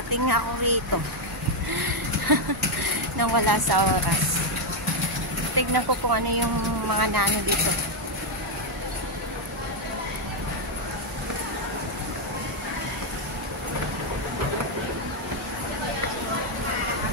Nakarating nga ako rito. Nang wala sa oras. Tignan ko kung ano yung mga nano dito.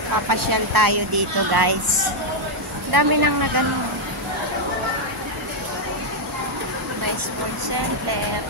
Papasyal tayo dito, guys. Dami nang nagano. May sports center.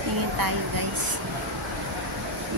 Tingin tayo, guys.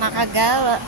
Makagawa.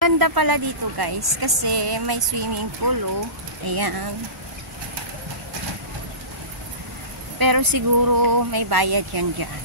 Ganda pala dito, guys, kasi may swimming pool, oh. Ayan. Pero siguro may bayad yan dyan.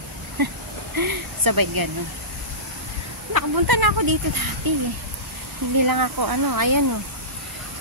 Sabay gano'n. Nakapunta na ako dito dati, eh. Hindi lang ako, ayan, oh.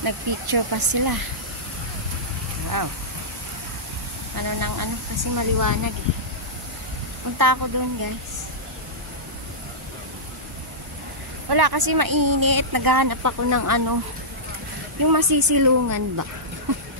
Nag-picture pa sila. Wow. Kasi maliwanag, eh. Punta ako doon, guys. Wala kasi mainit. Naghahanap ako ng yung masisilungan ba?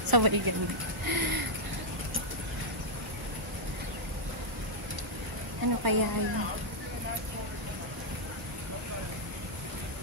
Sabay gano'n. Ano kaya yun?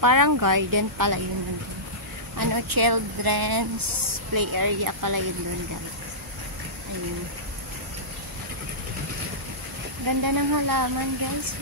Parang garden pala yun. Children's play area pala yun doon, guys. Ayun. Ganda ng halaman, guys.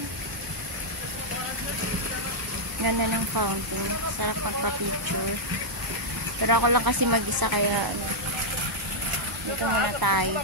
Ganda ng fountain. Sarap pagpa-picture. Pero ako lang kasi mag-isa, kaya dito muna tayo.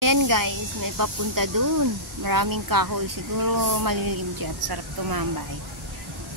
Ayan, guys, may papunta dun. Maraming kahoy. Siguro malilim dyan. Sarap tumambay.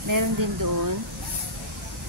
Meron din dun.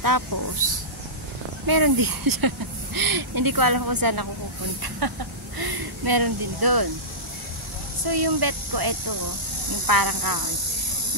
Tapos meron din dyan. Hindi ko alam kung saan ako pupunta. Meron din dun. So yung bet ko, eto, yung parang kahoy.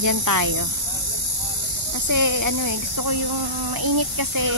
Diyan tayo. Kasi gusto ko yung mainit kasi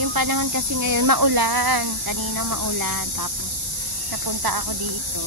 yung panahon kasi ngayon maulan. Kanina maulan. Tapos napunta ako dito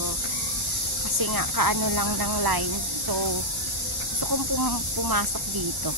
kasi nga lang ng line. So gusto kong pumasok dito.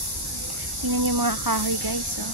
Tingnan yung mga kahoy, guys, oh.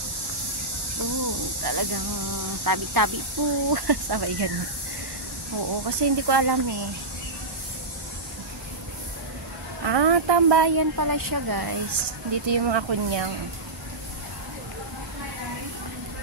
Oh, talagang tabi-tabi po. Sabay ganun. Oo, kasi hindi ko alam, eh. Tambayan pala siya, guys. Dito yung mga kunyang.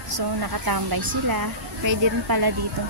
So, nakatambay sila. Pwede rin pala dito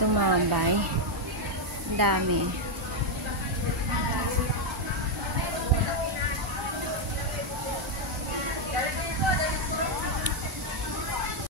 tumambay. Ang dami.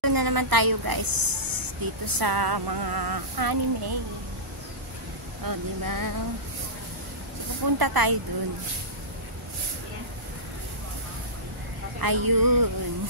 Ito na naman tayo, guys. Dito sa mga anime. Oh, diba? Pupunta tayo dun. Ayun.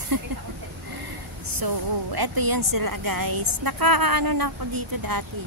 So, eto yan sila, guys. Na ako dito dati.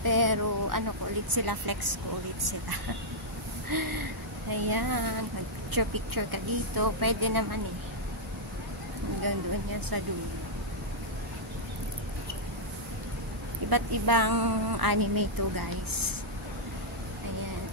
Pero, ulit sila, flex ko ulit sila. Ayan. Mag-picture ka dito. Pwede naman, eh. Hanggang doon yan sa dulo. Iba't ibang anime to, guys. Ayan.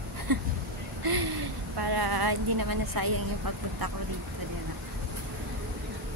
Para hindi naman nasayang yung pagpunta ko dito, diba?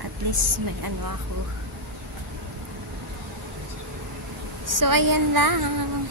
At least may ako. So ayan lang.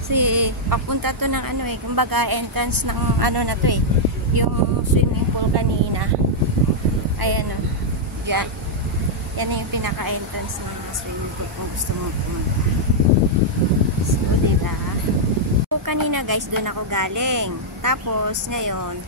Kasi papunta to ng kumbaga entrance ng na to, eh. Yung swimming pool kanina. Ayan, oh. Diyan. Yan na yung pinaka-entrance ng swimming pool kung gusto mo pumunta. So, diba? Kanina, guys, doon ako galing. Tapos, ngayon,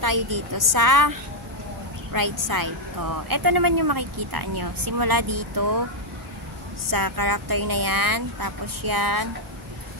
tayo dito sa right side. O, ito naman yung makikita nyo. Simula dito, sa character na yan. Tapos yan,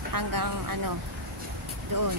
hanggang, doon.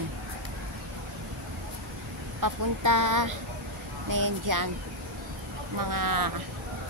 Papunta, na yun dyan. Mga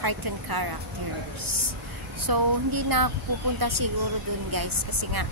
cartoon characters. So, hindi na ako pupunta siguro doon, guys. Kasi nga,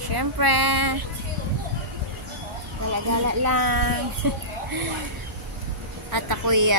syempre, gala-gala lang. At ako'y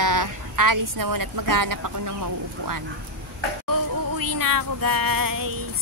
alis na muna at maghanap ako ng mauupuan. So, uuwi na ako, guys.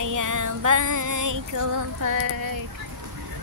Ayan, bye! Kawan Park.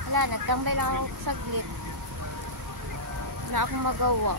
Wala, nagtambay lang ako saglit. Wala akong magawa.